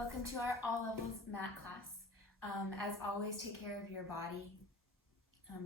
Welcome to our all levels mat class. As always, take care of your body.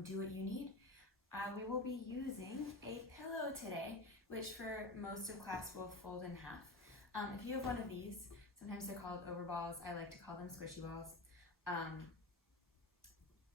Do what you need. We will be using a pillow today, which for most of class will fold in half. If you have one of these, sometimes they're called overballs. I like to call them squishy balls.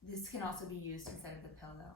This can also be used instead of the pillow,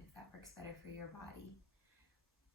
if that works better for your body.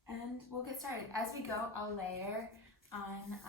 And we'll get started. As we go, I'll layer on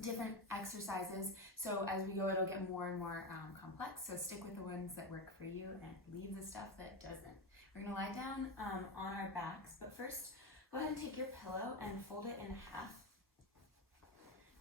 different exercises. So as we go, it'll get more and more complex. So stick with the ones that work for you and leave the stuff that doesn't. We're gonna lie down on our backs, but first, go ahead and take your pillow and fold it in half,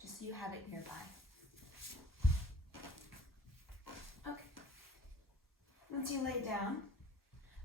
just so you have it nearby. Okay. Once you lay down,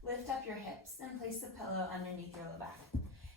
lift up your hips and place the pillow underneath your low back.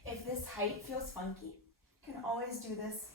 If this height feels funky, you can always do this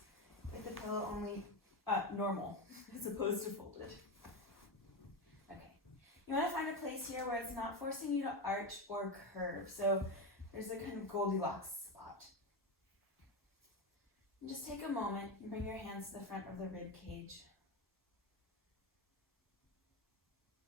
with the pillow only normal as opposed to folded. Okay, you want to find a place here where it's not forcing you to arch or curve. So there's a kind of Goldilocks spot. And just take a moment and bring your hands to the front of the rib cage.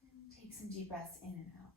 And take some deep breaths in and out.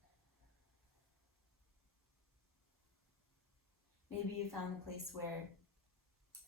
Maybe you found a place where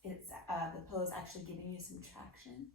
it's the pillow is actually giving you some traction.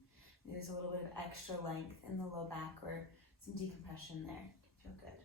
There's a little bit of extra length in the low back or some decompression there. It can feel good.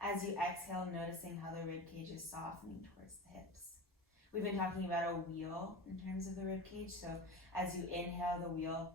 As you exhale, noticing how the rib cage is softening towards the hips. We've been talking about a wheel in terms of the rib cage. So as you inhale, the wheel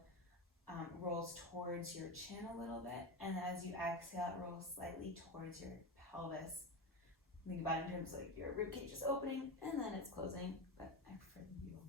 rolls towards your chin a little bit, and as you exhale, it rolls slightly towards your pelvis. Think about it in terms of like your rib cage is opening and then it's closing, but I prefer the wheel.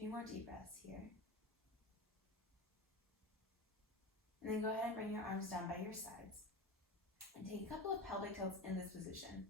2 more deep breaths here. And then go ahead and bring your arms down by your sides and take a couple of pelvic tilts in this position.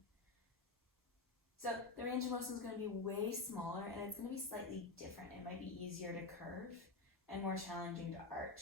So the range of motion is going to be way smaller and it's going to be slightly different. It might be easier to curve and more challenging to arch.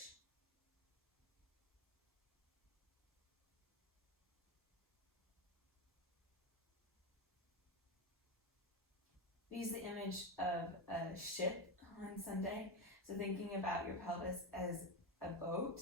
We use the image of a ship on Sunday. So thinking about your pelvis as a boat,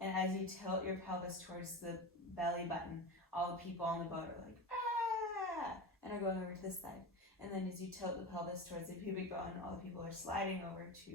and as you tilt your pelvis towards the belly button, all the people on the boat are like, ah, and are going over to this side. And then as you tilt the pelvis towards the pubic bone, all the people are sliding over to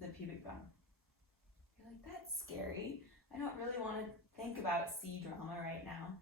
the pubic bone. You're like, that's scary. I don't really want to think about sea drama right now.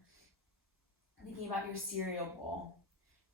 Thinking about your cereal bowl,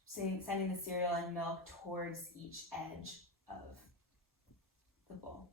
sending the cereal and milk towards each edge of the bowl.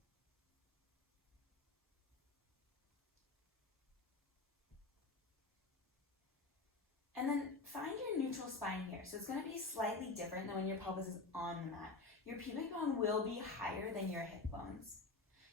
And then find your neutral spine here. So it's going to be slightly different than when your pelvis is on the mat. Your pubic bone will be higher than your hip bones.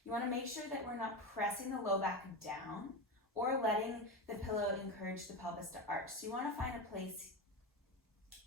You want to make sure that we're not pressing the low back down or letting the pillow encourage the pelvis to arch. So you want to find a place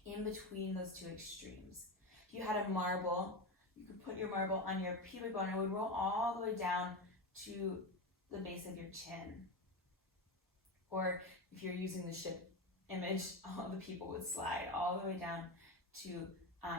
in between those two extremes. If you had a marble, you could put your marble on your pubic bone and it would roll all the way down to the base of your chin. Or if you're using the ship image, all the people would slide all the way down to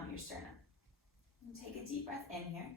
your sternum. And take a deep breath in here.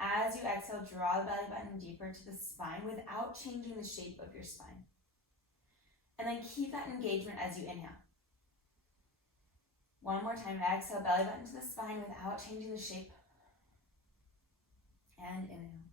As you exhale, draw the belly button deeper to the spine without changing the shape of your spine. And then keep that engagement as you inhale. One more time, exhale, belly button to the spine without changing the shape. And inhale.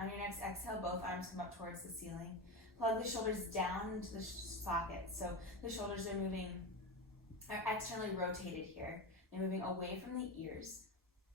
On your next exhale, both arms come up towards the ceiling. Plug the shoulders down into the socket. So the shoulders are externally rotated here. They're moving away from the ears.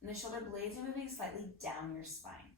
And the shoulder blades are moving slightly down your spine.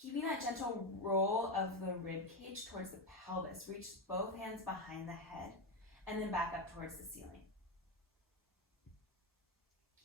Keeping that gentle roll of the rib cage towards the pelvis. Reach both hands behind the head and then back up towards the ceiling.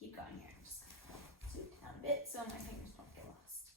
Keep going here. I'm just going to scoot down a bit so my fingers don't get lost.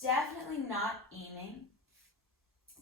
Definitely not aiming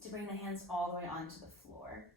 to bring the hands all the way onto the floor.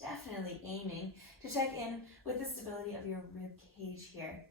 Definitely aiming to check in with the stability of your rib cage here.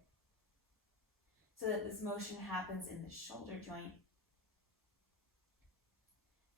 so that this motion happens in the shoulder joint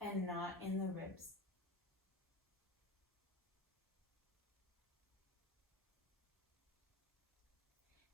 and not in the ribs.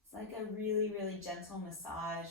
It's like a really, really gentle massage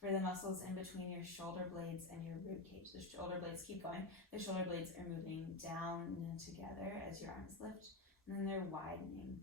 for the muscles in between your shoulder blades and your rib cage. The shoulder blades keep going. The shoulder blades are moving down and together as your arms lift, and then they're widening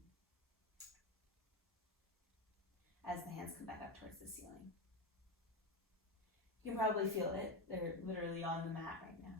as the hands come back up towards the ceiling. You can probably feel it. They're literally on the mat right now.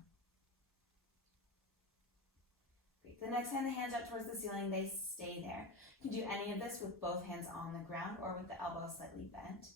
Great. The next time the hands up towards the ceiling, they stay there. You can do any of this with both hands on the ground or with the elbows slightly bent.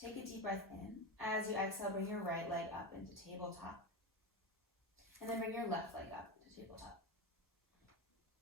Take a deep breath in. As you exhale, bring your right leg up into tabletop. And then bring your left leg up into tabletop.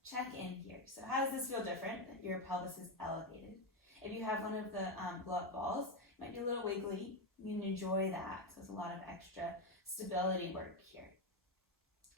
Check in here. So how does this feel different? Your pelvis is elevated. If you have one of the blow-up balls, it might be a little wiggly. You can enjoy that. So it's a lot of extra stability work here.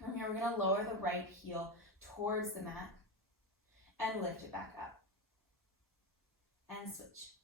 From here, we're going to lower the right heel towards the mat and lift it back up. And switch.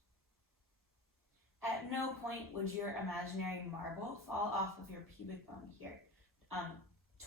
At no point would your imaginary marble fall off of your pubic bone here,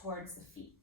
towards the feet.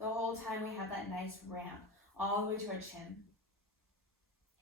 The whole time we have that nice ramp all the way to our chin.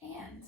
And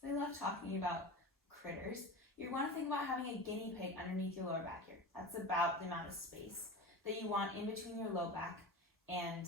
so I love talking about critters. You want to think about having a guinea pig underneath your lower back here. That's about the amount of space that you want in between your low back and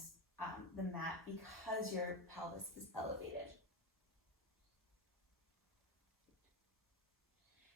the mat because your pelvis is elevated.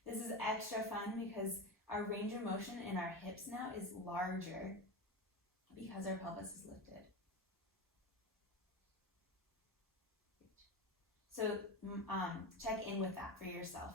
This is extra fun because our range of motion in our hips now is larger because our pelvis is lifted. So check in with that for yourself.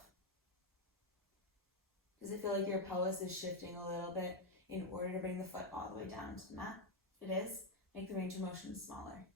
Does it feel like your pelvis is shifting a little bit in order to bring the foot all the way down to the mat? If it is, make the range of motion smaller.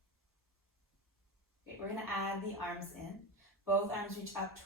Okay, we're going to add the arms in. Both arms reach up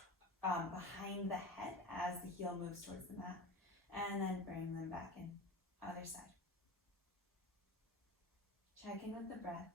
behind the head as the heel moves towards the mat, and then bring them back in. Other side. Check in with the breath.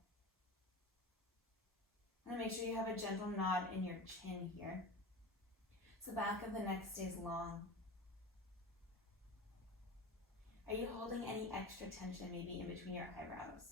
And make sure you have a gentle nod in your chin here. So the back of the neck stays long. Are you holding any extra tension maybe in between your eyebrows?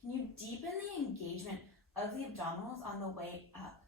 Can you deepen the engagement of the abdominals on the way up?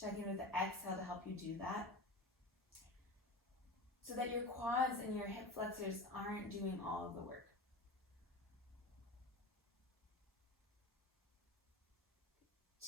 Check in with the exhale to help you do that, so that your quads and your hip flexors aren't doing all of the work.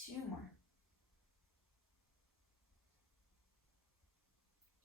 Two more.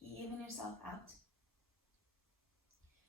Even yourself out.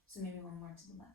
So maybe one more to the left.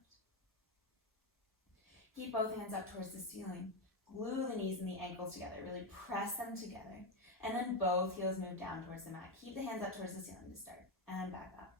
Keep both hands up towards the ceiling. Glue the knees and the ankles together. Really press them together. And then both heels move down towards the mat. Keep the hands up towards the ceiling to start. And back up.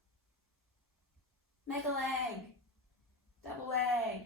Make a leg. Double leg.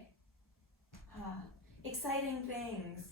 Exciting things.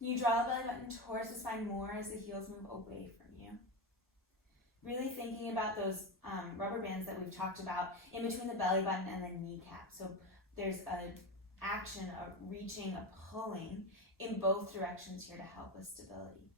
You draw the belly button towards the spine more as the heels move away from you. Really thinking about those rubber bands that we've talked about in between the belly button and the kneecap. So there's an action, a reaching, a pulling in both directions here to help with stability.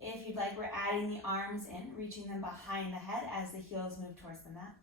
If you'd like, we're adding the arms in, reaching them behind the head as the heels move towards the mat.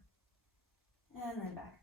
And then back.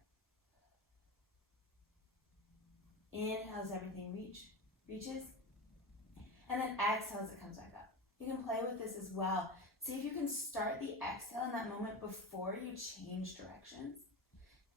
Inhales, everything reaches. And then exhales, it comes back up. You can play with this as well. See if you can start the exhale in that moment before you change directions.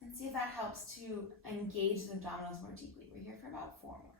And see if that helps to engage the abdominals more deeply. We're here for about 4 more.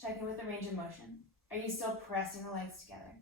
Check in with the range of motion. Are you still pressing the legs together?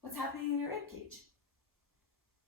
What's happening in your rib cage?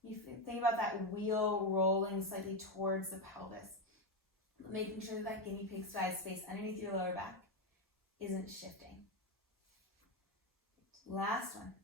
You think about that wheel rolling slightly towards the pelvis, making sure that guinea pig size space underneath your lower back isn't shifting. Last one.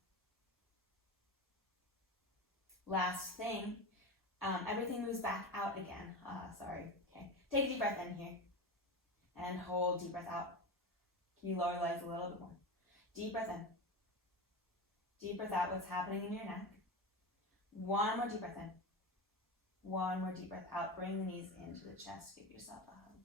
Last thing. Everything moves back out again. Sorry. Okay. Take a deep breath in here. And hold. Deep breath out. Can you lower the legs a little bit more? Deep breath in. Deep breath out. What's happening in your neck? One more deep breath in. One more deep breath out. Bring the knees into the chest. Give yourself a hug.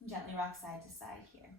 And gently rock side to side here.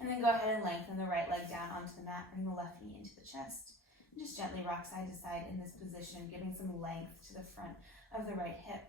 And then go ahead and lengthen the right leg down onto the mat, bring the left knee into the chest. And just gently rock side to side in this position, giving some length to the front of the right hip.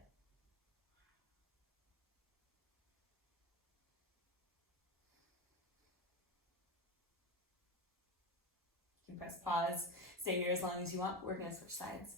You can press pause, stay here as long as you want. We're going to switch sides.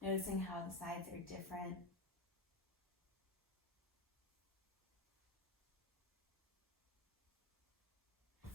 Noticing how the sides are different.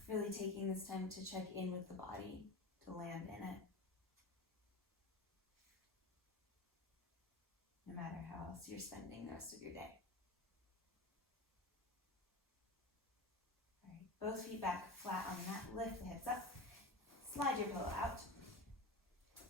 Really taking this time to check in with the body, to land in it. No matter how else you're spending the rest of your day. All right, both feet back flat on the mat. Lift the hips up. Slide your pillow out.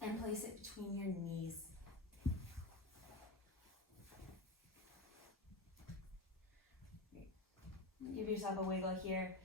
And place it between your knees. Give yourself a wiggle here.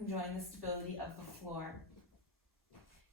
Enjoying the stability of the floor.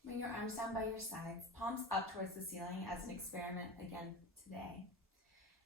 Bring your arms down by your sides, palms up towards the ceiling as an experiment again today.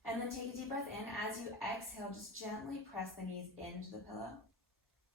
And then take a deep breath in. As you exhale, just gently press the knees into the pillow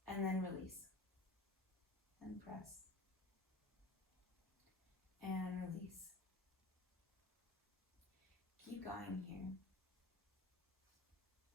and then release. And press. And release. Keep going here.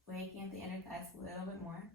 Waking up the inner thighs a little bit more.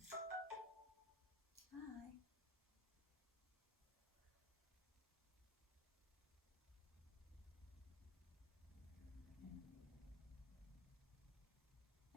Hi.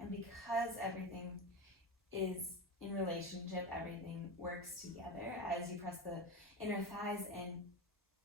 And because everything is in relationship, everything works together. As you press the inner thighs in,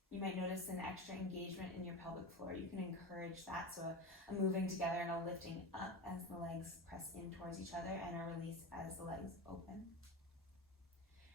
you might notice an extra engagement in your pelvic floor. You can encourage that, so a moving together and a lifting up as the legs press in towards each other, and a release as the legs open.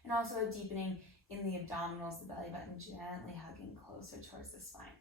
And also a deepening in the abdominals, the belly button gently hugging closer towards the spine.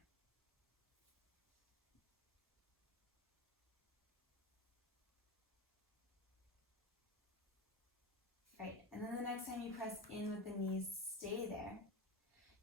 Right, and then the next time you press in with the knees, stay there.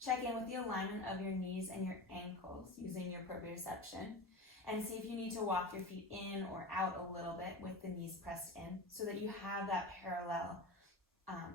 Check in with the alignment of your knees and your ankles using your proprioception, and see if you need to walk your feet in or out a little bit with the knees pressed in so that you have that parallel,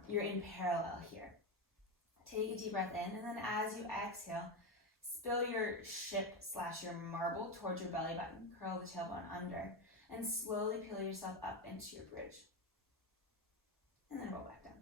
you're in parallel here. Take a deep breath in, and then as you exhale, spill your ship/your marble towards your belly button, curl the tailbone under, and slowly peel yourself up into your bridge. And then roll back down.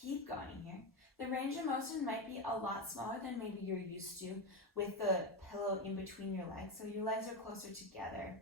Keep going here. The range of motion might be a lot smaller than maybe you're used to with the pillow in between your legs, so your legs are closer together.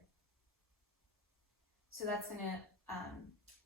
So that's going to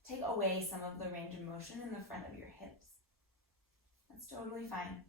take away some of the range of motion in the front of your hips. That's totally fine.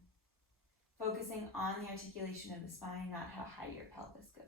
Focusing on the articulation of the spine, not how high your pelvis goes.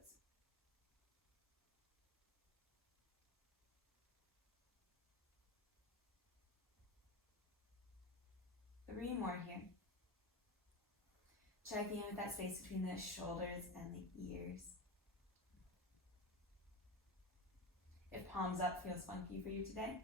3 more here. Checking in with that space between the shoulders and the ears. If palms up feels funky for you today,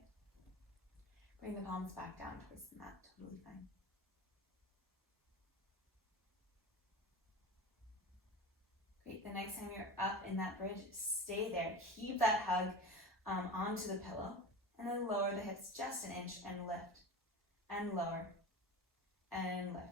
bring the palms back down towards the mat, totally fine. Great, the next time you're up in that bridge, stay there. Keep that hug onto the pillow, and then lower the hips just an inch and lift, and lower, and lift.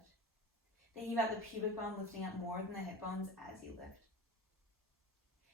Thinking about the pubic bone lifting up more than the hip bones as you lift.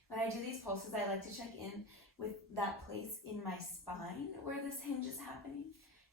When I do these pulses, I like to check in with that place in my spine where this hinge is happening.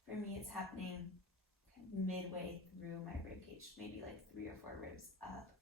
For me, it's happening midway through my rib cage, maybe like 3 or 4 ribs up.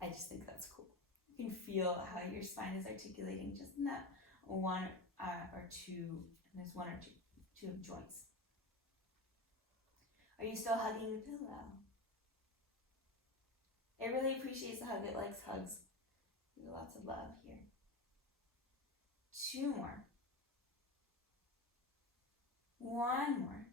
I just think that's cool. You can feel how your spine is articulating just in that 1 or 2, and there's 1 or 2 joints. Are you still hugging the pillow? It really appreciates the hug. It likes hugs. There's lots of love here. 2 more. 1 more.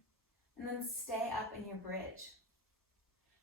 And then stay up in your bridge.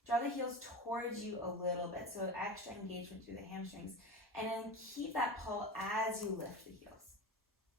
Draw the heels towards you a little bit, so extra engagement through the hamstrings. And then keep that pull as you lift the heels.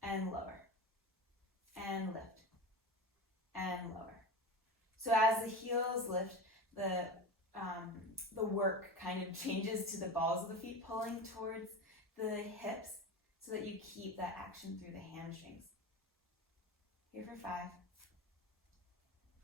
And lower. And lift. And lower. So as the heels lift, the work kind of changes to the balls of the feet pulling towards the hips. so that you keep that action through the hamstrings. Here for 5,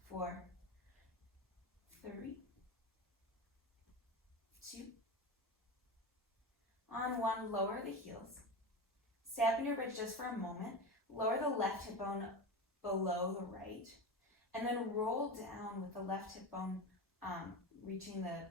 4, 3, 2. On 1, lower the heels. Stay up in your bridge just for a moment. Lower the left hip bone below the right. And then roll down with the left hip bone reaching the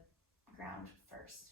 ground first.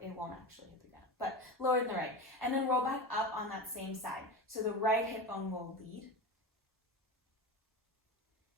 It won't actually hit the ground, but lower than the right. And then roll back up on that same side. So the right hip bone will lead.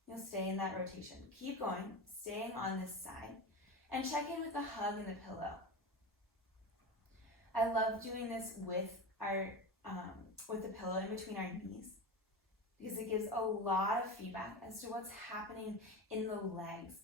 You'll stay in that rotation. Keep going, staying on this side. And check in with the hug and the pillow. I love doing this with the pillow in between our knees, because it gives a lot of feedback as to what's happening in the legs.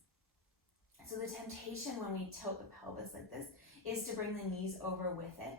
So the temptation when we tilt the pelvis like this is to bring the knees over with it.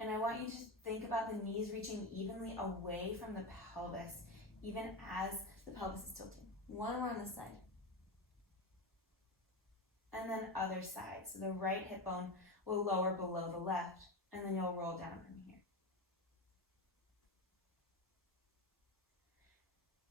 And I want you to think about the knees reaching evenly away from the pelvis, even as the pelvis is tilting. One more on this side. And then other side. So the right hip bone will lower below the left, and then you'll roll down from here.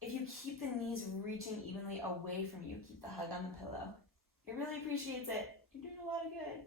If you keep the knees reaching evenly away from you, keep the hug on the pillow. It really appreciates it. You're doing a lot of good.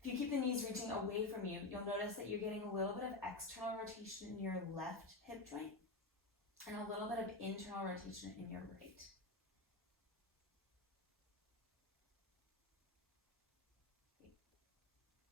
If you keep the knees reaching away from you, you'll notice that you're getting a little bit of external rotation in your left hip joint and a little bit of internal rotation in your right. Okay.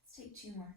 Let's take 2 more.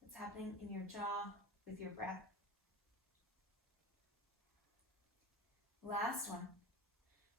What's happening in your jaw with your breath? Last one.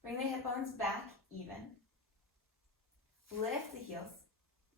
Bring the hip bones back even. Lift the heels.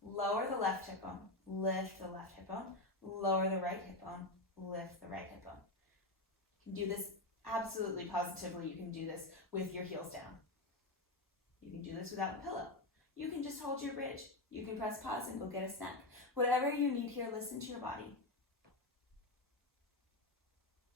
Lower the left hip bone. Lift the left hip bone. Lower the right hip bone. Lift the right hip bone. You can do this absolutely positively. You can do this with your heels down. You can do this without the pillow. You can just hold your bridge. You can press pause and go get a snack. Whatever you need here, listen to your body.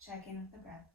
Check in with the breath.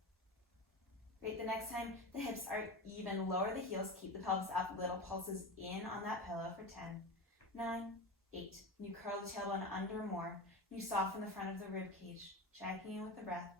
Great, the next time the hips are even, lower the heels, keep the pelvis up, little pulses in on that pillow for 10, 9, 8. You curl the tailbone under more. You soften the front of the rib cage, checking in with the breath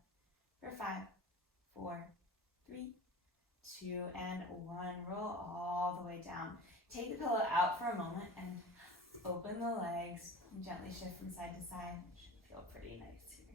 for 5, 4, 3, 2, and 1. Roll all the way down. Take the pillow out for a moment and open the legs and gently shift from side to side. It should feel pretty nice here.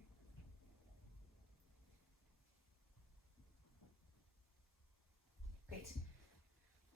Great.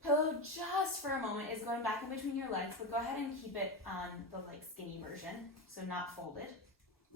Pillow just for a moment is going back in between your legs, but go ahead and keep it on the skinny version, so not folded.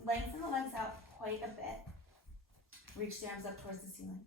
Lengthen the legs out quite a bit. Reach the arms up towards the ceiling.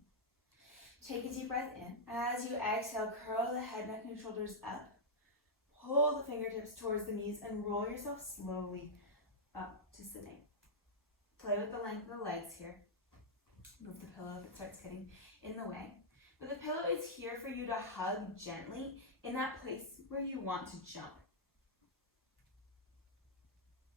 Take a deep breath in. As you exhale, curl the head, neck, and shoulders up. Pull the fingertips towards the knees and roll yourself slowly up to sitting. Play with the length of the legs here. Move the pillow if it starts getting in the way. But the pillow is here for you to hug gently in that place where you want to jump.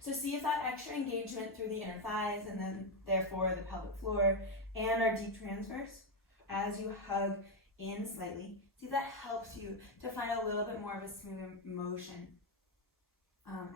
So see if that extra engagement through the inner thighs and then therefore the pelvic floor and our deep transverse as you hug in slightly. See if that helps you to find a little bit more of a smoother motion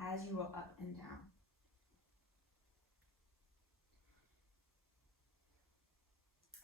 as you roll up and down.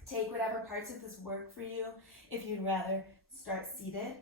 Take whatever parts of this work for you. If you'd rather start seated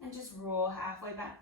and just roll halfway back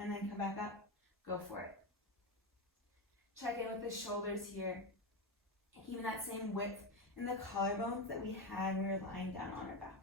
and then come back up, go for it. Check in with the shoulders here. Keeping that same width in the collarbones that we had when we were lying down on our back.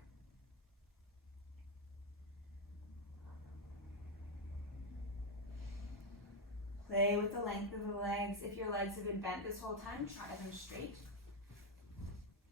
Play with the length of the legs. If your legs have been bent this whole time, try them straight.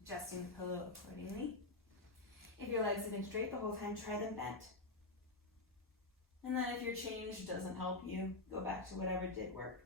Adjusting the pillow accordingly. If your legs have been straight the whole time, try them bent. And then if your change doesn't help you, go back to whatever did work.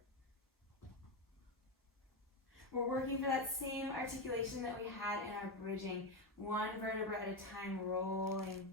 We're working for that same articulation that we had in our bridging. One vertebra at a time, rolling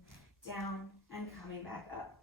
down and coming back up.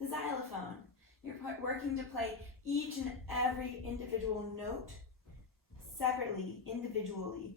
The xylophone. You're working to play each and every individual note separately, individually.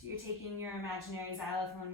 So So you're taking your imaginary xylophone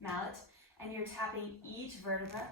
mallet and you're tapping each vertebra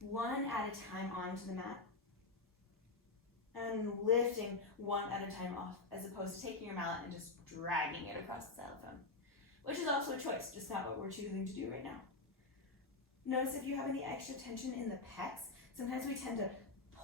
one at a time onto the mat and lifting one at a time off, as opposed to taking your mallet and just dragging it across the xylophone, which is also a choice, just not what we're choosing to do right now. Notice if you have any extra tension in the pecs. Sometimes we tend to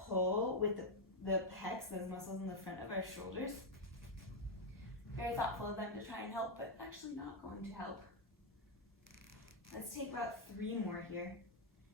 pull with the pecs, those muscles in the front of our shoulders. Very thoughtful of them to try and help, but actually not going to help. Let's take about 3 more here.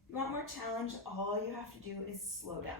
If you want more challenge, all you have to do is slow down.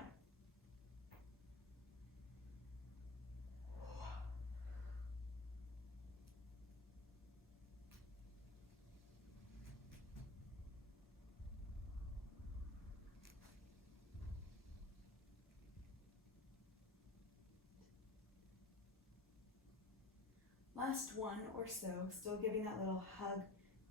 Last one or so, still giving that little hug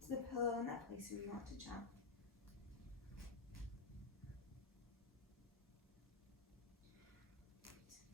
to the pillow in that place where you want to jump.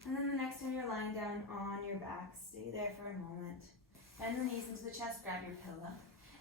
And then the next time you're lying down on your back, stay there for a moment. Bend the knees into the chest, grab your pillow,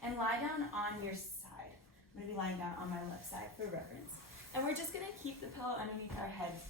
and lie down on your side. I'm going to be lying down on my left side for reference. And we're just going to keep the pillow underneath our heads,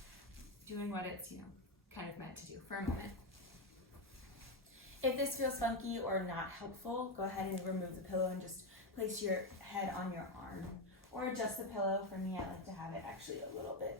doing what it's, kind of meant to do for a moment. If this feels funky or not helpful, go ahead and remove the pillow and just place your head on your arm. Or adjust the pillow. For me, I like to have it actually a little bit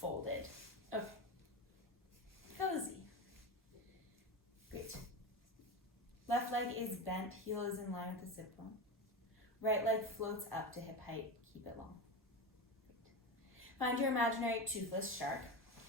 folded. Okay. Cozy. Great. Left leg is bent, heel is in line with the sit bone. Right leg floats up to hip height, keep it long. Great. Find your imaginary toothless shark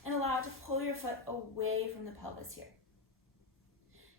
and allow it to pull your foot away from the pelvis here.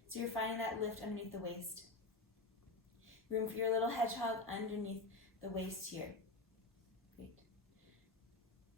So you're finding that lift underneath the waist. Room for your little hedgehog underneath the waist here. Great.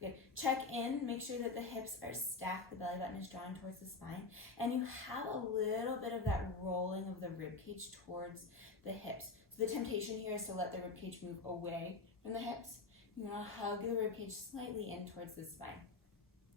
Good. Check in, make sure that the hips are stacked, the belly button is drawn towards the spine, and you have a little bit of that rolling of the rib cage towards the hips. So the temptation here is to let the rib cage move away from the hips. You want to hug the rib cage slightly in towards the spine.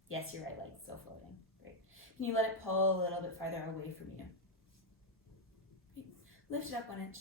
Yes, your right leg's still floating. Great. Can you let it pull a little bit farther away from you? Great. Lift it up 1 inch.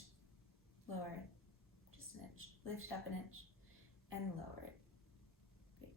Lower it. Just an inch. Lift it up an inch. And lower it. Great.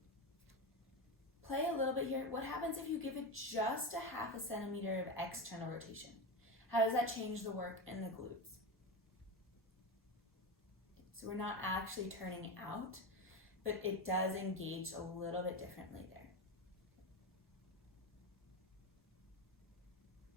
Play a little bit here. What happens if you give it just a 0.5 centimeter of external rotation? How does that change the work in the glutes? So we're not actually turning out, but it does engage a little bit differently there.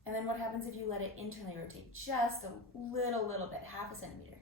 And then what happens if you let it internally rotate just a little bit, 0.5 centimeter?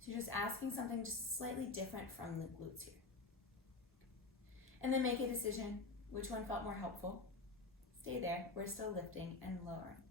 So you're just asking something just slightly different from the glutes here. And then make a decision, which one felt more helpful. Stay there, we're still lifting and lowering.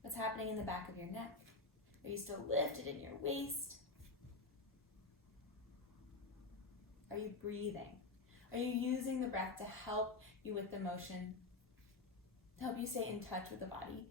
What's happening in the back of your neck? Are you still lifted in your waist? Are you breathing? Are you using the breath to help you with the motion, to help you stay in touch with the body?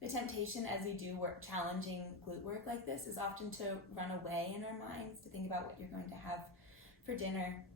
The temptation as we do work, challenging glute work like this, is often to run away in our minds, to think about what you're going to have for dinner,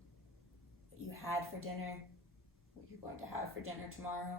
what you had for dinner, what you're going to have for dinner tomorrow,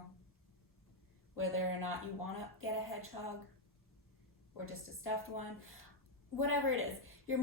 whether or not you want to get a hedgehog or just a stuffed one. Whatever it is, your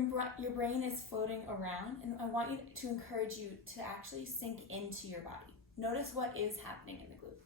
brain is floating around, and I want you to encourage you to actually sink into your body. Notice what is happening in the glute.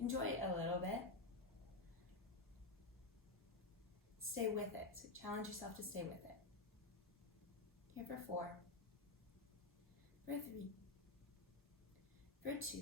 Enjoy it a little bit. Stay with it. So challenge yourself to stay with it. Here for 4. For 3. For 2.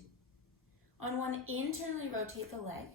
On 1, internally rotate the leg.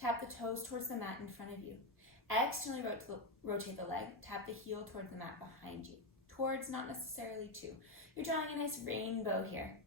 Tap the toes towards the mat in front of you. Externally rotate the leg. Tap the heel towards the mat behind you. Towards, not necessarily to. You're drawing a nice rainbow here.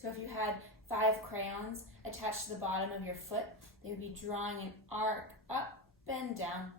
So if you had 5 crayons attached to the bottom of your foot, they would be drawing an arc up and down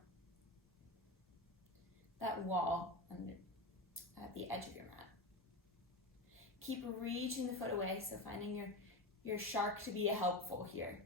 that wall at the edge of your mat. Keep reaching the foot away, so finding your shark to be helpful here.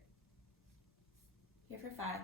Here for 5.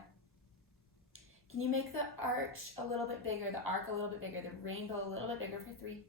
Can you make the arch a little bit bigger, the arc a little bit bigger, the rainbow a little bit bigger for 3?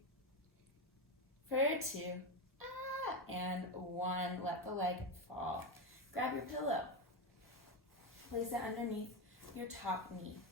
For 2. And 1, let the leg fall. Grab your pillow. Place it underneath your top knee.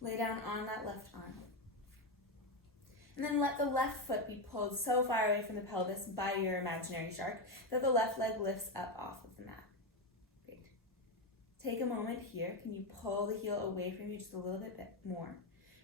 Lay down on that left arm. And then let the left foot be pulled so far away from the pelvis by your imaginary shark that the left leg lifts up off of the mat. Great. Take a moment here. Can you pull the heel away from you just a little bit more?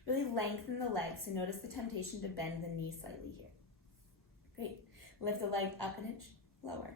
Really lengthen the leg, so notice the temptation to bend the knee slightly here. Great. Lift the leg up an inch, lower.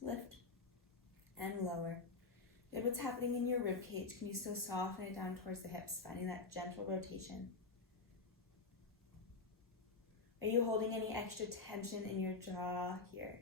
Lift and lower. Good. What's happening in your rib cage? Can you still soften it down towards the hips, finding that gentle rotation? Are you holding any extra tension in your jaw here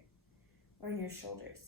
or in your shoulders?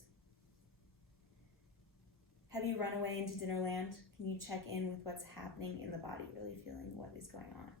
Have you run away into Dinnerland? Can you check in with what's happening in the body, really feeling what is going on?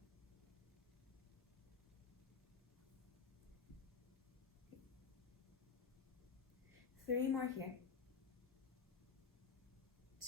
Three more here.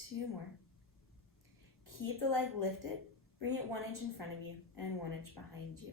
Two more. Keep the leg lifted. Bring it 1 inch in front of you and 1 inch behind you.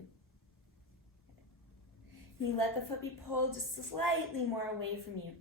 Can you let the foot be pulled just slightly more away from you?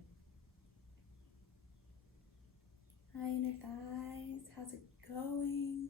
Hi, inner thighs. How's it going?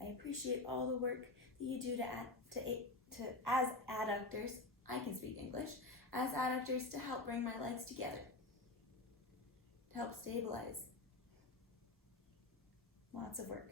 I appreciate all the work that you do as adductors. I can speak English. As adductors to help bring my legs together. To help stabilize. Lots of work.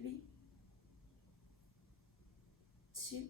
3, 2,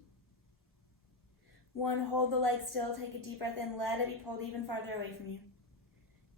1. Hold the leg still. Take a deep breath in. Let it be pulled even farther away from you.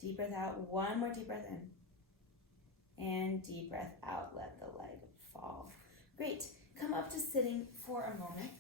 Deep breath out. One more deep breath in. And deep breath out. Let the leg fall. Great. Come up to sitting for a moment.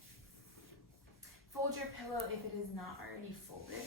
Fold your pillow if it is not already folded.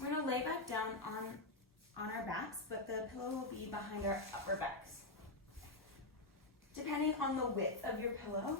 We're going to lay back down on our backs, but the pillow will be behind our upper backs. Depending on the width of your pillow,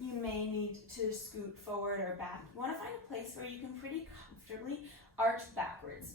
you may need to scoot forward or back. You want to find a place where you can pretty comfortably arch backwards.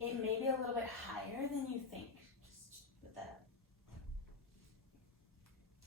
It may be a little bit higher than you think. Just put that up.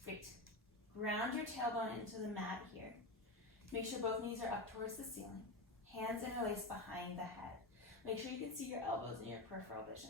Great. Ground your tailbone into the mat here. Make sure both knees are up towards the ceiling. Hands interlaced behind the head. Make sure you can see your elbows in your peripheral vision.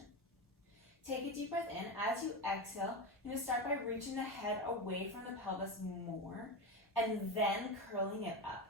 Take a deep breath in. As you exhale, you're going to start by reaching the head away from the pelvis more and then curling it up.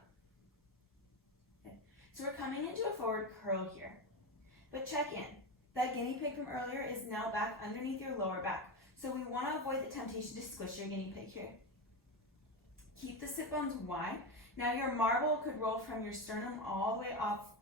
Okay. So we're coming into a forward curl here. But check in. That guinea pig from earlier is now back underneath your lower back. So we want to avoid the temptation to squish your guinea pig here. Keep the sit bones wide. Now your marble could roll from your sternum all the way up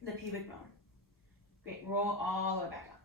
the pubic bone. Great, roll all the way back up.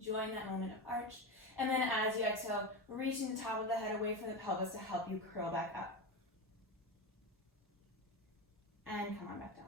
Join that moment of arch. And then as you exhale, reaching the top of the head away from the pelvis to help you curl back up. And come on back down.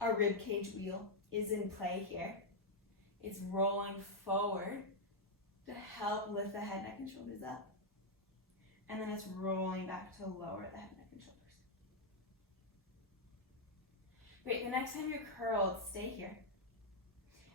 Our rib cage wheel is in play here. It's rolling forward to help lift the head, neck, and shoulders up. And then it's rolling back to lower the head, neck, and shoulders. Great, the next time you're curled, stay here.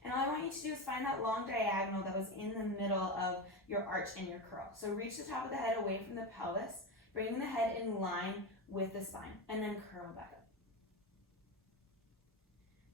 And all I want you to do is find that long diagonal that was in the middle of your arch and your curl. So reach the top of the head away from the pelvis, bringing the head in line with the spine, and then curl back up.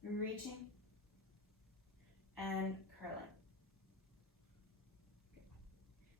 Reaching and curling.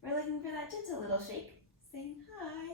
We're looking for that gentle little shake, saying hi.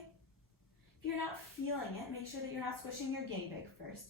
If you're not feeling it, make sure that you're not squishing your guinea pig first.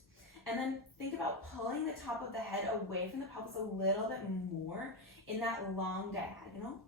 And then think about pulling the top of the head away from the pelvis a little bit more in that long diagonal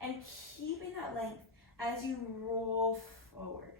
and keeping that length as you roll forward.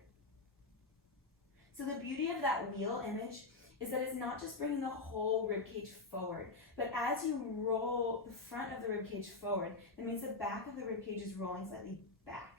So the beauty of that wheel image is that it's not just bringing the whole ribcage forward, but as you roll the front of the ribcage forward, that means the back of the ribcage is rolling slightly back.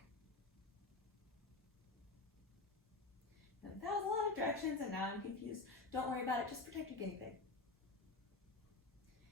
That was a lot of directions and now I'm confused. Don't worry about it, just protect your guinea pig.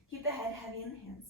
Keep the head heavy in the hands.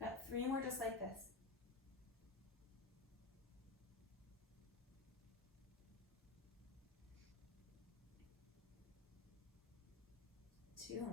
Got 3 more just like this. 2.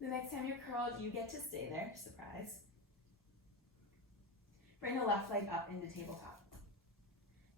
The next time you're curled, you get to stay there, surprise. Bring the left leg up into tabletop.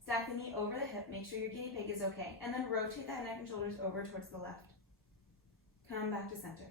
Stack the knee over the hip, make sure your guinea pig is okay, and then rotate the head, neck, and shoulders over towards the left. Come back to center.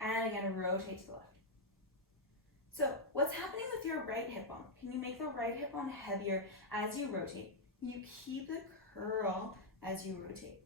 And again, rotate to the left. So what's happening with your right hip bone? Can you make the right hip bone heavier as you rotate? Can you keep the curl as you rotate?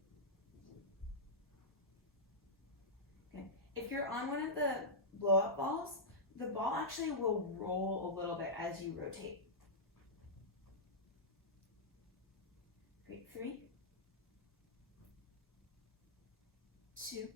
Okay. If you're on one of the blow-up balls, the ball actually will roll a little bit as you rotate. Great. 3, 2.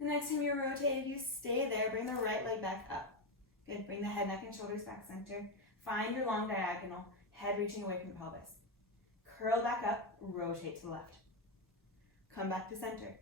The next time you're rotated, you stay there. Bring the right leg back up. Good. Bring the head, neck, and shoulders back center. Find your long diagonal, head reaching away from the pelvis. Curl back up, rotate to the left. Come back to center.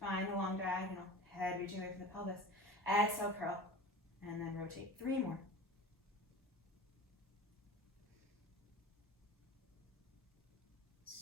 Find the long diagonal, head reaching away from the pelvis. Exhale, curl, and then rotate. 3 more.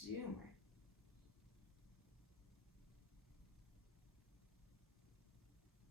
2 more.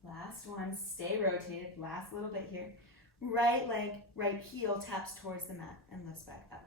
Last one, stay rotated, last little bit here. Right leg, right heel taps towards the mat and lifts back up.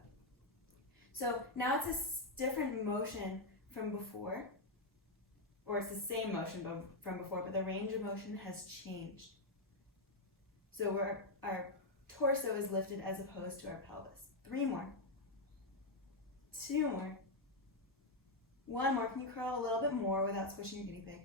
So now it's a different motion from before, or it's the same motion from before, but the range of motion has changed. So our torso is lifted as opposed to our pelvis. 3 more. 2 more. 1 more. Can you curl a little bit more without squishing your guinea pig?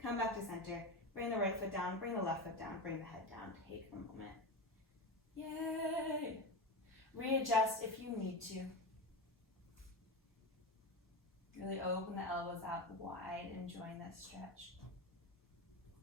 Come back to center. Bring the right foot down, bring the left foot down, bring the head down. Take a moment. Yay! Readjust if you need to. Really open the elbows out wide, enjoying that stretch.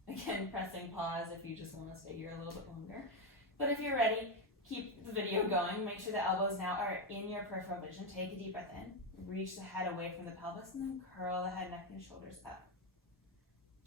Again, pressing pause if you just want to stay here a little bit longer. But if you're ready, keep the video going. Make sure the elbows now are in your peripheral vision. Take a deep breath in. Reach the head away from the pelvis and then curl the head, neck, and shoulders up.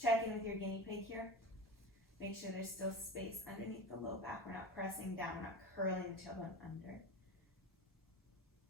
Check in with your guinea pig here. Make sure there's still space underneath the low back. We're not pressing down, we're not curling the tailbone under.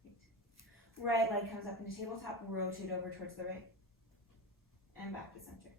Great. Right leg comes up into tabletop, rotate over towards the right. And back to center.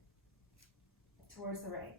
Towards the right.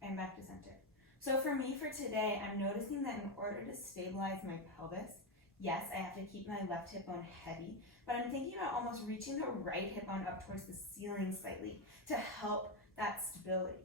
And back to center. So for me, for today, I'm noticing that in order to stabilize my pelvis, yes, I have to keep my left hip bone heavy, but I'm thinking about almost reaching the right hip bone up towards the ceiling slightly to help that stability.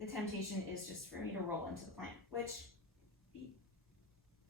The temptation is just for me to roll into the plant, which be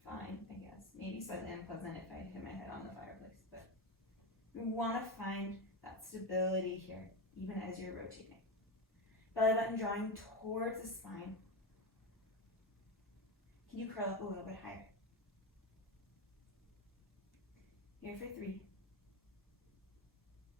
fine, I guess. Maybe slightly unpleasant if I hit my head on the fireplace, but we want to find that stability here, even as you're rotating. Belly button drawing towards the spine. Can you curl up a little bit higher? Here for 3.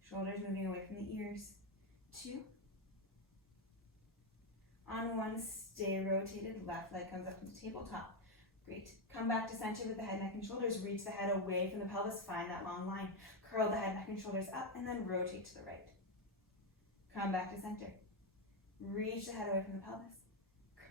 Shoulders moving away from the ears. 2. On 1, stay rotated. Left leg comes up from the tabletop. Great. Come back to center with the head, neck, and shoulders. Reach the head away from the pelvis. Find that long line. Curl the head, neck, and shoulders up, and then rotate to the right. Come back to center. Reach the head away from the pelvis.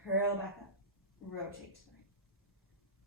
Curl back up. Rotate to the right.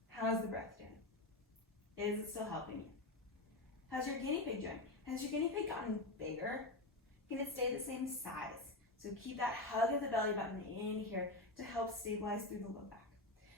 How's the breath doing? Is it still helping you? How's your guinea pig doing? Has your guinea pig gotten bigger? Can it stay the same size? So keep that hug of the belly button in here to help stabilize through the low back.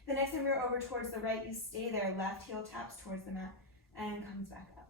The next time you're over towards the right, you stay there. Left heel taps towards the mat and comes back up.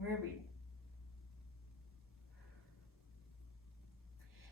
We're breathing.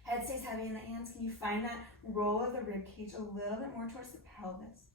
Head stays heavy in the hands. Can you find that roll of the rib cage a little bit more towards the pelvis?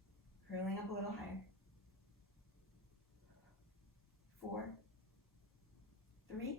Curling up a little higher. 4, 3.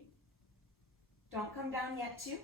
Don't come down yet. 2.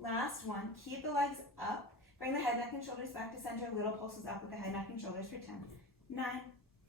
Last one. Keep the legs up. Bring the head, neck, and shoulders back to center. Little pulses up with the head, neck, and shoulders for 10, 9,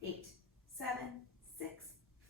8, 7, 6,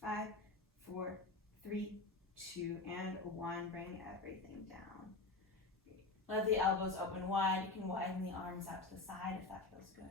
5, 4, 3, 2, and 1. Bring everything down. Let the elbows open wide. You can widen the arms out to the side if that feels good.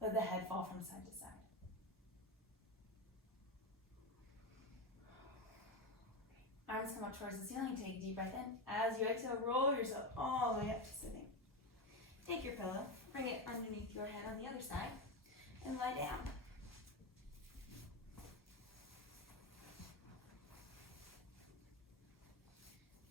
Let the head fall from side to side. Arms come up towards the ceiling. Take a deep breath in. As you exhale, roll yourself all the way up to sitting. Take your pillow, bring it underneath your head on the other side, and lie down.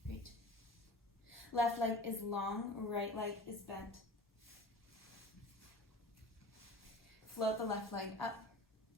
Great. Left leg is long, right leg is bent. float the left leg up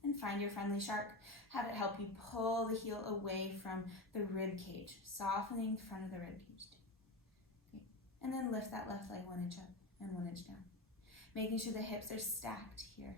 and find your friendly shark. Have it help you pull the heel away from the rib cage, softening the front of the rib cage. Okay. And then lift that left leg 1 inch up and 1 inch down, making sure the hips are stacked here.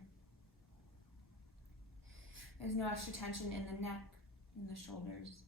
There's no extra tension in the neck, in the shoulders.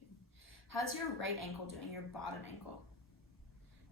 Good. How's your right ankle doing, your bottom ankle?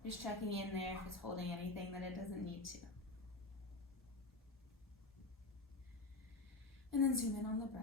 Just checking in there if it's holding anything that it doesn't need to. And then zoom in on the breath.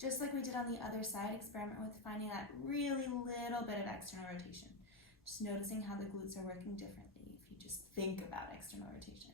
Just like we did on the other side, experiment with finding that really little bit of external rotation. Just noticing how the glutes are working differently if you just think about external rotation.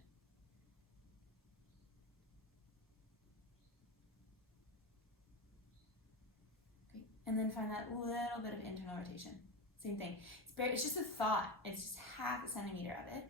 Great. And then find that little bit of internal rotation. Same thing. It's just a thought. It's just half a centimeter of it.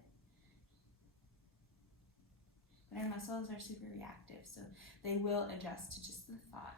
But our muscles are super reactive, so they will adjust to just the thought.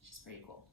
Which is pretty cool.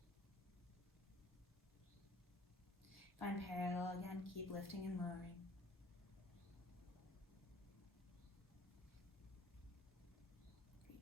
Find parallel again. Keep lifting and lowering. Great.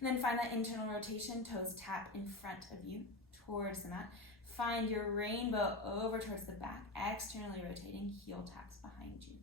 And then find that internal rotation. Toes tap in front of you towards the mat. Find your rainbow over towards the back, externally rotating, heel taps behind you.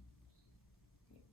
Great.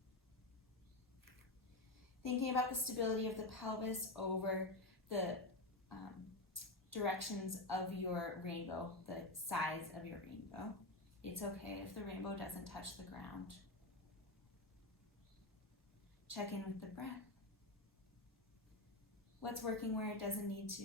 Thinking about the stability of the pelvis over the directions of your rainbow, the size of your rainbow. It's okay if the rainbow doesn't touch the ground. Check in with the breath. What's working where it doesn't need to?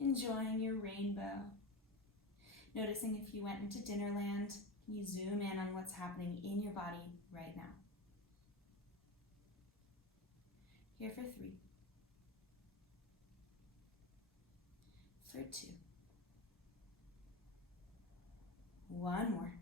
Enjoying your rainbow. Noticing if you went into Dinnerland, can you zoom in on what's happening in your body right now? Here for 3. For 2. 1 more.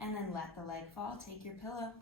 And then let the leg fall. Take your pillow.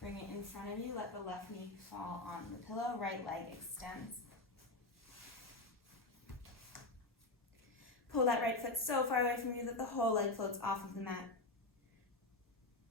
Bring it in front of you. Let the left knee fall on the pillow. Right leg extends. Pull that right foot so far away from you that the whole leg floats off of the mat.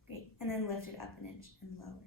Great. And then lift it up an inch and lower.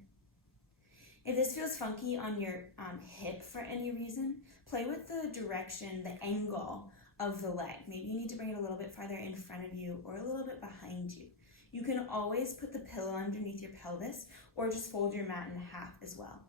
If this feels funky on your hip for any reason, play with the direction, the angle of the leg. Maybe you need to bring it a little bit farther in front of you or a little bit behind you. You can always put the pillow underneath your pelvis or just fold your mat in half as well.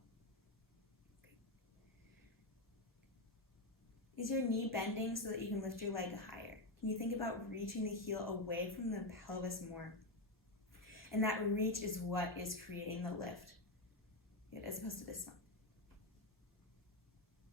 Okay. Is your knee bending so that you can lift your leg higher? Can you think about reaching the heel away from the pelvis more? And that reach is what is creating the lift, as opposed to this one.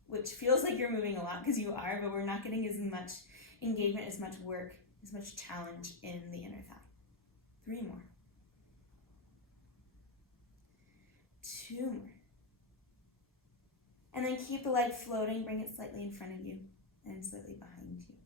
Which feels like you're moving a lot because you are, but we're not getting as much engagement, as much work, as much challenge in the inner thigh. 3 more. 2 more. And then keep the leg floating, bring it slightly in front of you and slightly behind you.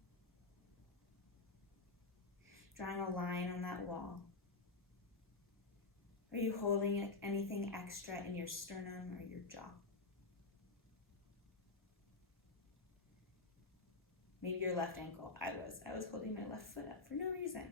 Drawing a line on that wall. Are you holding anything extra in your sternum or your jaw? Maybe your left ankle. I was holding my left foot up for no reason.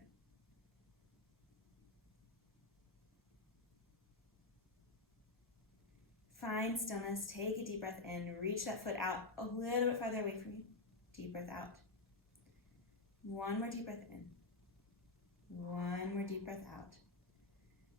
Find stillness. Take a deep breath in. Reach that foot out a little bit farther away from you. Deep breath out. 1 more deep breath in. 1 more deep breath out.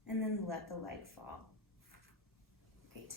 And then let the leg fall. Great.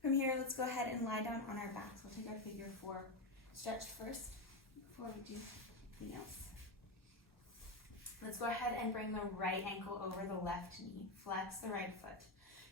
From here, let's go ahead and lie down on our backs. We'll take our figure 4 stretch first before we do anything else. Let's go ahead and bring the right ankle over the left knee. Flex the right foot.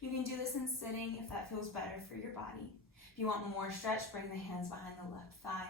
You can do this in sitting if that feels better for your body. If you want more stretch, bring the hands behind the left thigh.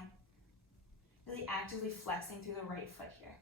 Really actively flexing through the right foot here.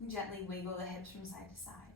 And gently wiggle the hips from side to side.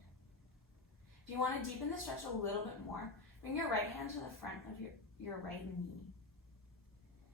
If you want to deepen the stretch a little bit more, bring your right hand to the front of your right knee.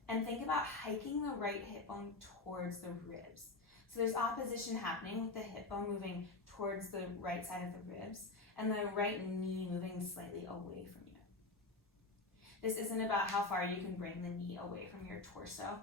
And think about hiking the right hip bone towards the ribs. So there's opposition happening with the hip bone moving towards the right side of the ribs, and the right knee moving slightly away from you. This isn't about how far you can bring the knee away from your torso.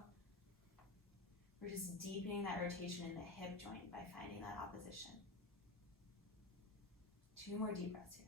We're just deepening that rotation in the hip joint by finding that opposition. 2 more deep breaths here.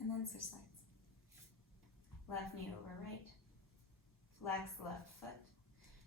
And then switch sides. Left knee over right. Flex the left foot.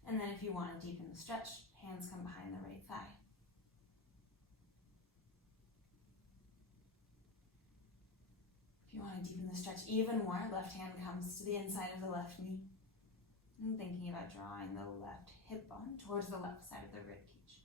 And then if you want to deepen the stretch, hands come behind the right thigh. If you want to deepen the stretch even more, left hand comes to the inside of the left knee. And thinking about drawing the left hip bone towards the left side of the rib cage.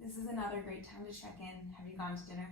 This is another great time to check in. Have you gone to dinner?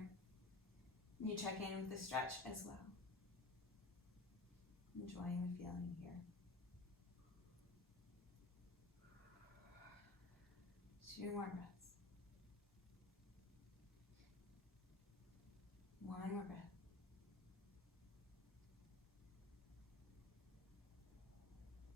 You check in with the stretch as well. Enjoying the feeling here. 2 more breaths. 1 more breath.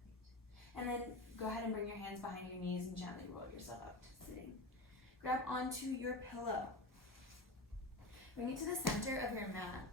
Great. And then go ahead and bring your hands behind your knees and gently roll yourself up to sitting. Grab onto your pillow. Bring it to the center of your mat.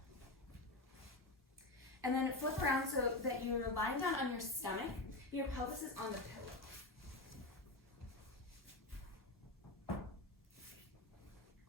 And then flip around so that you're lying down on your stomach. Your pelvis is on the pillow.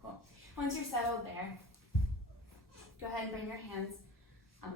Cool. Once you're settled there, go ahead and bring your hands,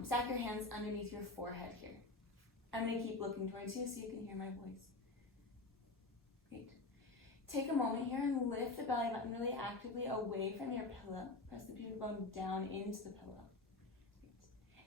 stack your hands underneath your forehead here. I'm going to keep looking towards you so you can hear my voice. Great. Take a moment here and lift the belly button really actively away from your pillow. Press the pubic bone down into the pillow. Great.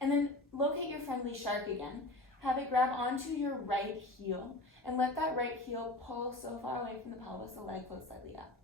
And then locate your friendly shark again. Have it grab onto your right heel and let that right heel pull so far away from the pelvis the leg floats slightly up.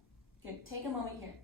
Good. Take a moment here.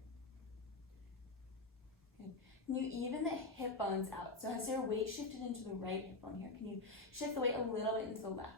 Good. Can you even the hip bones out? So has your weight shifted into the right hip bone here? Can you shift the weight a little bit into the left?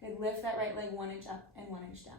Good. Lift that right leg 1 inch up and 1 inch down.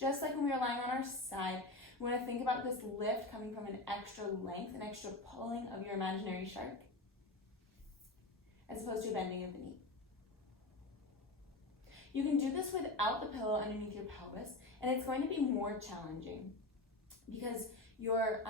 Just like when we were lying on our side, we want to think about this lift coming from an extra length, an extra pulling of your imaginary shark, as opposed to a bending of the knee. You can do this without the pillow underneath your pelvis, and it's going to be more challenging because your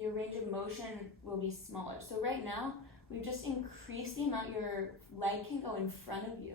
range of motion will be smaller. So right now, we've just increased the amount your leg can go in front of you.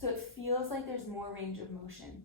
So it feels like there's more range of motion,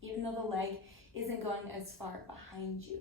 even though the leg isn't going as far behind you.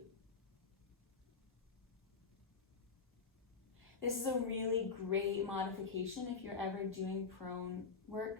This is a really great modification if you're ever doing prone work,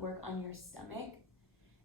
work on your stomach,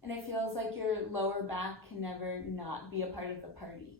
and it feels like your lower back can never not be a part of the party.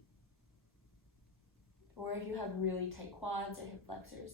Or if you have really tight quads or hip flexors.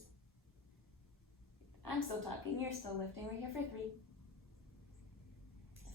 I'm still talking, you're still lifting. We're here for 3.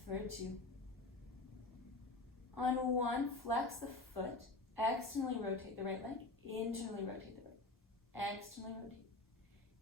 For 2. On 1, flex the foot, externally rotate the right leg, internally rotate the right. Externally rotate,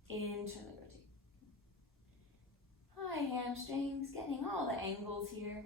internally rotate. Hi, hamstrings, getting all the angles here.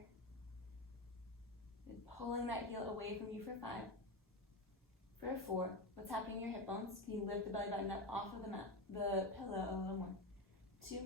And pulling that heel away from you for 5. For 4, what's happening in your hip bones? Can you lift the belly button up off of the mat, the pillow a little more? 2,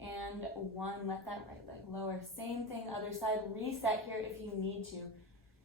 and 1, let that right leg lower. Same thing, other side, reset here if you need to.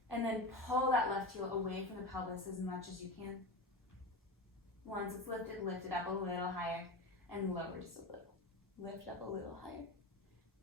And then pull that left heel away from the pelvis as much as you can. Once it's lifted, lift it up a little higher and lower just a little. Lift up a little higher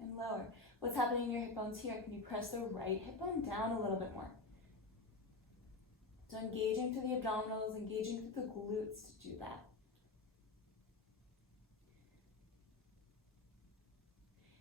and lower. What's happening in your hip bones here? Can you press the right hip bone down a little bit more? So engaging through the abdominals, engaging through the glutes to do that.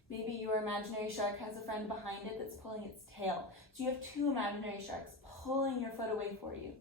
Maybe your imaginary shark has a friend behind it that's pulling its tail. So you have 2 imaginary sharks pulling your foot away for you.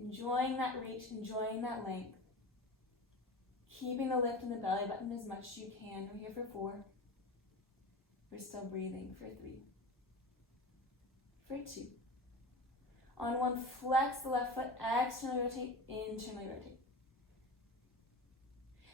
Enjoying that reach, enjoying that length. Keeping the lift in the belly button as much as you can. We're here for 4. We're still breathing for 3. For 2. On 1, flex the left foot, externally rotate, internally rotate.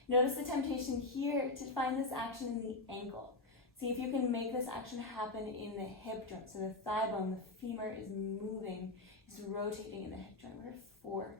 Notice the temptation here to find this action in the ankle. See if you can make this action happen in the hip joint. So the thigh bone, the femur is moving, is rotating in the hip joint. We're at 4.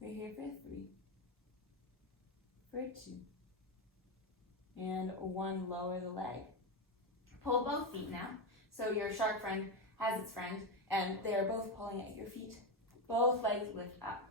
We're here for 3, for 2, and 1. Lower the leg. Pull both feet now. So your shark friend has its friend, and they are both pulling at your feet. Both legs lift up.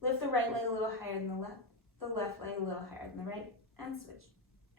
Lift the right leg a little higher than the left leg a little higher than the right, and switch,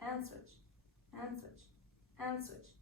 and switch, and switch, and switch.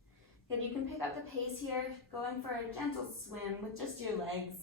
Good, you can pick up the pace here, going for a gentle swim with just your legs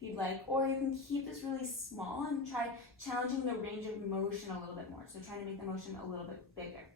if you'd like, or you can keep this really small and try challenging the range of motion a little bit more, so trying to make the motion a little bit bigger.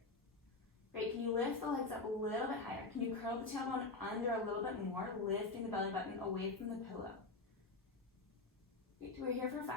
Great, can you lift the legs up a little bit higher? Can you curl the tailbone under a little bit more, lifting the belly button away from the pillow? Great, we're here for 5.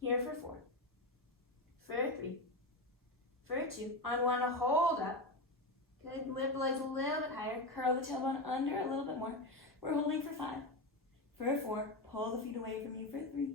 Here for 4. For 3. For 2. On 1, hold up. Good, lift the legs a little bit higher, curl the tailbone under a little bit more. We're holding for 5. For 4, pull the feet away from you for 3.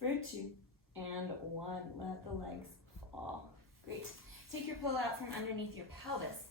For 2, and 1. Let the legs fall. Great. Take your pillow out from underneath your pelvis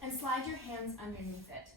and slide your hands underneath it.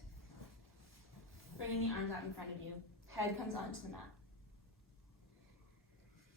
Bringing the arms out in front of you. Head comes onto the mat.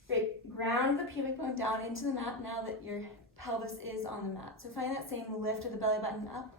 Great. Ground the pubic bone down into the mat now that your pelvis is on the mat. So find that same lift of the belly button up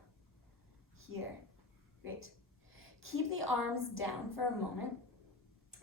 here. Great. Keep the arms down for a moment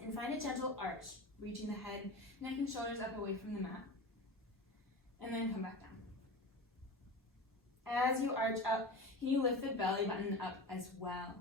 and find a gentle arch, reaching the head, neck, and shoulders up away from the mat. And then come back down. As you arch up, can you lift the belly button up as well?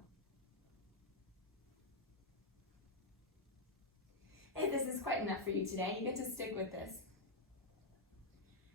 Hey, this is quite enough for you today. You get to stick with this.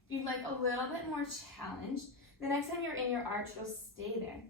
If you'd like a little bit more challenge, the next time you're in your arch, you'll stay there.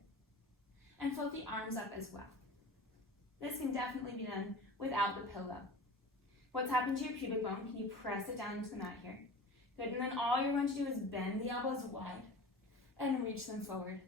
And float the arms up as well. This can definitely be done without the pillow. What's happened to your pubic bone? Can you press it down into the mat here? Good, and then all you're going to do is bend the elbows wide and reach them forward.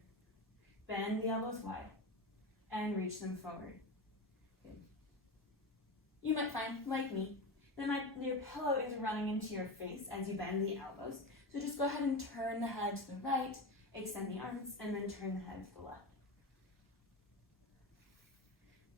Bend the elbows wide and reach them forward. Good. You might find, like me, that your pillow is running into your face as you bend the elbows. So just go ahead and turn the head to the right, extend the arms, and then turn the head to the left.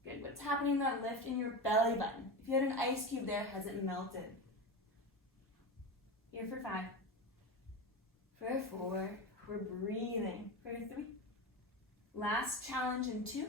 Good, what's happening in that lift in your belly button? If you had an ice cube there, has it melted? Here for 5. For 4. We're breathing. For 3. Last challenge in 2.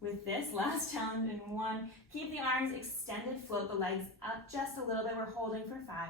With this, last challenge in 1. Keep the arms extended, float the legs up just a little bit. We're holding for 5.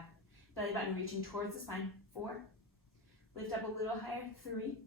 Belly button reaching towards the spine. 4. Lift up a little higher. 3.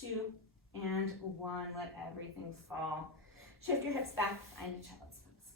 2. And 1. Let everything fall. Shift your hips back. Find a child's pose.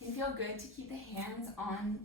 It can feel good to keep the hands on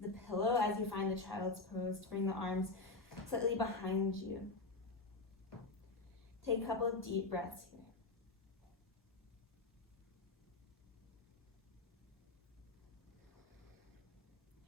the pillow as you find the child's pose, to bring the arms slightly behind you. Take a couple of deep breaths here.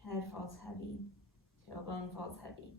Head falls heavy, tailbone falls heavy.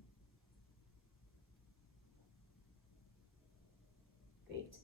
Great.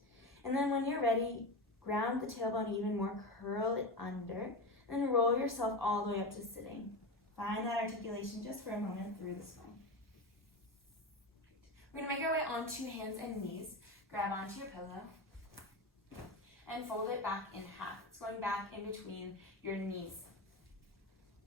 And then when you're ready, ground the tailbone even more, curl it under, and roll yourself all the way up to sitting. Find that articulation just for a moment through the spine. We're going to make our way onto hands and knees. Grab onto your pillow and fold it back in half. It's going back in between your knees.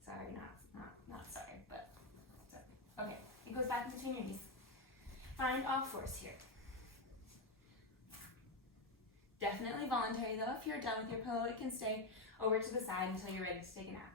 Sorry, not sorry, but sorry. Okay, it goes back in between your knees. Find all 4s here. Definitely voluntary though. If you're done with your pillow, it can stay over to the side until you're ready to take a nap.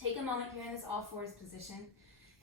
Take a moment here in this all 4s position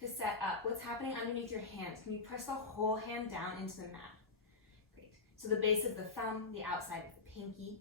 to set up. What's happening underneath your hands? Can you press the whole hand down into the mat? Great. So the base of the thumb, the outside of the pinky,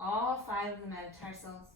all 5 of the metatarsals.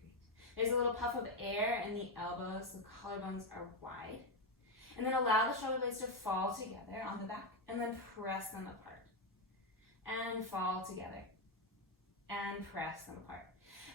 Great. There's a little puff of air in the elbows, so the collarbones are wide. And then allow the shoulder blades to fall together on the back, and then press them apart. And fall together. And press them apart.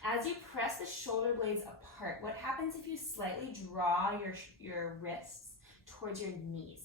As you press the shoulder blades apart, what happens if you slightly draw your wrists towards your knees?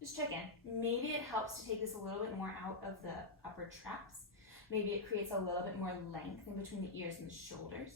Just check in. Maybe it helps to take this a little bit more out of the upper traps. Maybe it creates a little bit more length in between the ears and the shoulders.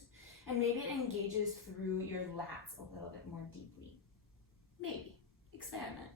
And maybe it engages through your lats a little bit more deeply. Maybe. Experiment.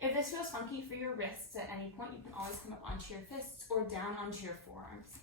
If this feels funky for your wrists at any point, you can always come up onto your fists or down onto your forearms.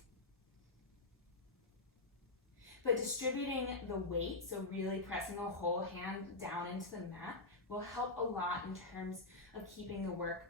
But distributing the weight, so really pressing the whole hand down into the mat, will help a lot in terms of keeping the work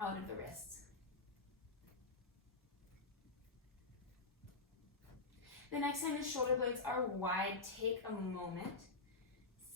out of the wrists. The next time the shoulder blades are wide, take a moment.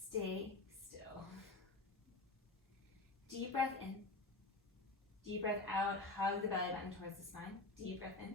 Stay still. Deep breath in. Deep breath out. Hug the belly button towards the spine. Deep breath in.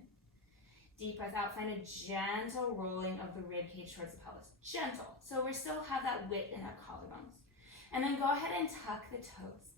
Deep breath out. Find a gentle rolling of the rib cage towards the pelvis. Gentle. So we still have that width in our collarbones. And then go ahead and tuck the toes.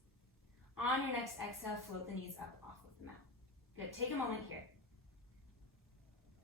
On your next exhale, float the knees up off of the mat. Good. Take a moment here.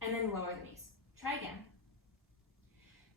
And then lower the knees. Try again.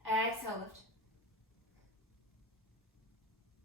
Exhale, lift.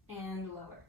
And lower.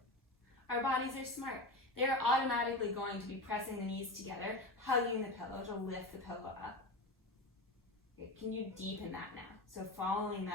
Our bodies are smart. They're automatically going to be pressing the knees together, hugging the pillow to lift the pillow up. Okay, can you deepen that now? So following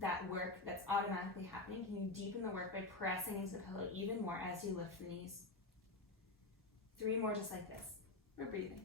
that work that's automatically happening, can you deepen the work by pressing into the pillow even more as you lift the knees? 3 more just like this. We're breathing.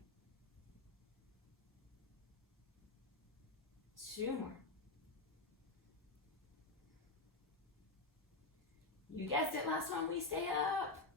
2 more. You guessed it, last one, we stay up.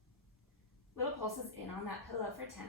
Little pulses in on that pillow for 10,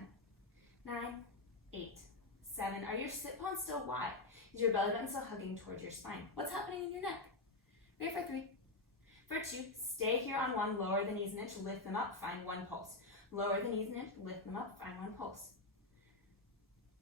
9, 8, 7. Are your sit bones still wide? Is your belly button still hugging towards your spine? What's happening in your neck? Ready for 3, for 2. Stay here on 1, lower the knees an inch, lift them up, find 1 pulse. Lower the knees an inch, lift them up, find 1 pulse.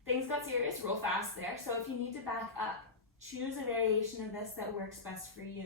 Things got serious real fast there, so if you need to back up, choose a variation of this that works best for you.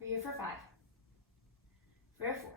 We're here for 5, for 4.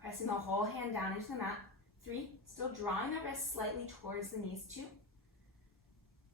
Pressing the whole hand down into the mat. 3, still drawing the wrist slightly towards the knees. 2,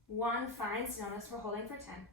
1, find stillness. We're holding for 10,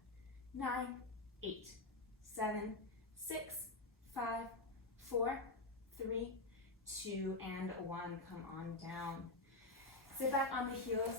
9, 8, 7, 6, 5, 4, 3, 2, and 1. Come on down. Sit back on the heels.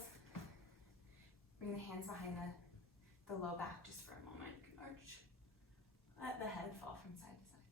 Bring the hands behind the low back just for a moment. You can arch. Let the head fall from side to side.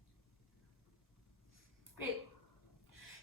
Great.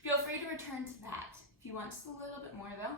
Feel free to return to that. If you want just a little bit more though,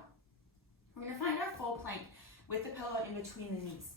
we're going to find our full plank with the pillow in between the knees.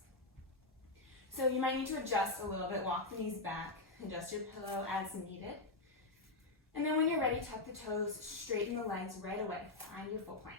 So you might need to adjust a little bit, walk the knees back, adjust your pillow as needed. And then when you're ready, tuck the toes, straighten the legs right away. Find your full plank.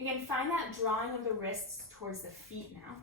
Again, find that drawing of the wrists towards the feet now.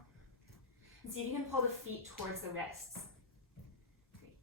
And see if you can pull the feet towards the wrists.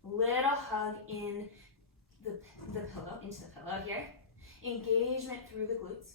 Little hug in the pillow, into the pillow here. Engagement through the glutes.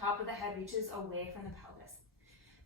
Top of the head reaches away from the pelvis.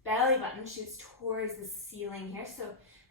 Belly button shoots towards the ceiling here. So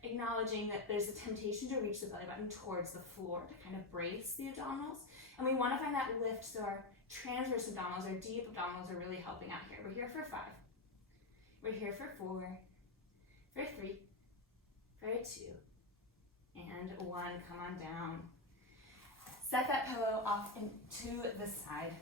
acknowledging that there's a temptation to reach the belly button towards the floor to kind of brace the abdominals. And we want to find that lift so our transverse abdominals, our deep abdominals are really helping out here. We're here for 5. We're here for 4, for 3, for 2, and 1. Come on down. Set that pillow off into the side.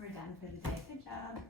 We're done for the day. Good job.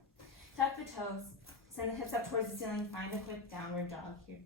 Tuck the toes. Send the hips up towards the ceiling. Find a quick downward dog here.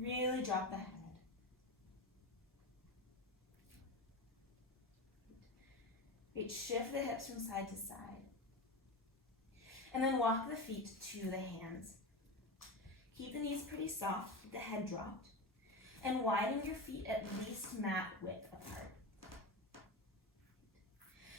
Really drop the head. Great. Shift the hips from side to side. And then walk the feet to the hands. Keep the knees pretty soft, keep the head dropped. And widen your feet at least mat width apart.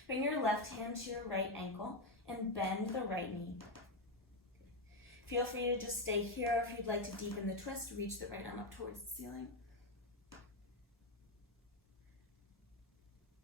Bring your left hand to your right ankle and bend the right knee. Feel free to just stay here. If you'd like to deepen the twist, reach the right arm up towards the ceiling.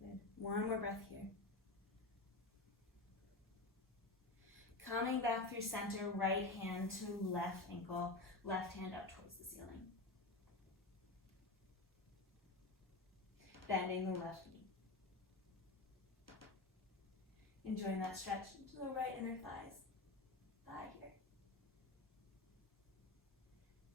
Good. 1 more breath here. Coming back through center, right hand to left ankle, left hand up towards the ceiling. Bending the left knee. Enjoying that stretch to the right inner thigh here.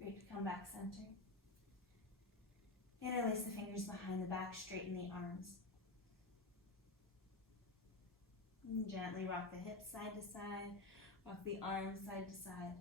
Great to come back center. Interlace the fingers behind the back, straighten the arms. And gently rock the hips side to side. Walk the arms side to side.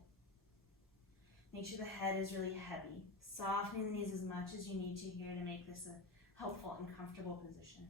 Make sure the head is really heavy. Softening the knees as much as you need to here to make this a helpful and comfortable position.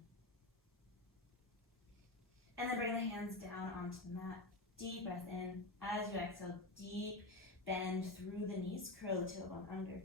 And then bring the hands down onto the mat. Deep breath in. As you exhale, deep bend through the knees. Curl the tailbone under.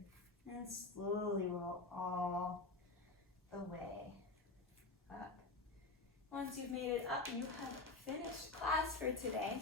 And slowly roll all the way up. Once you've made it up, you have finished class for today.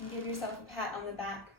And give yourself a pat on the back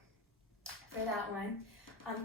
for that one.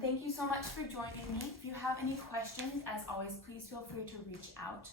Thank you so much for joining me. If you have any questions, as always, please feel free to reach out.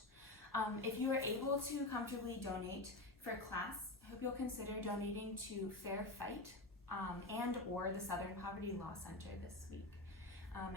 If you are able to comfortably donate for class, I hope you'll consider donating to Fair Fight and or the Southern Poverty Law Center this week.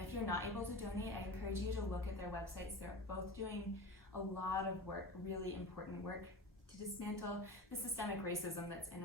If you're not able to donate, I encourage you to look at their websites. They're both doing a lot of work, really important work, to dismantle the systemic racism that's in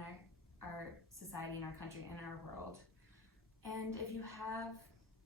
our society, in our country, and in our world. And if you have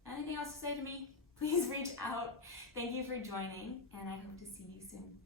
anything else to say to me, please reach out. Thank you for joining, and I hope to see you soon.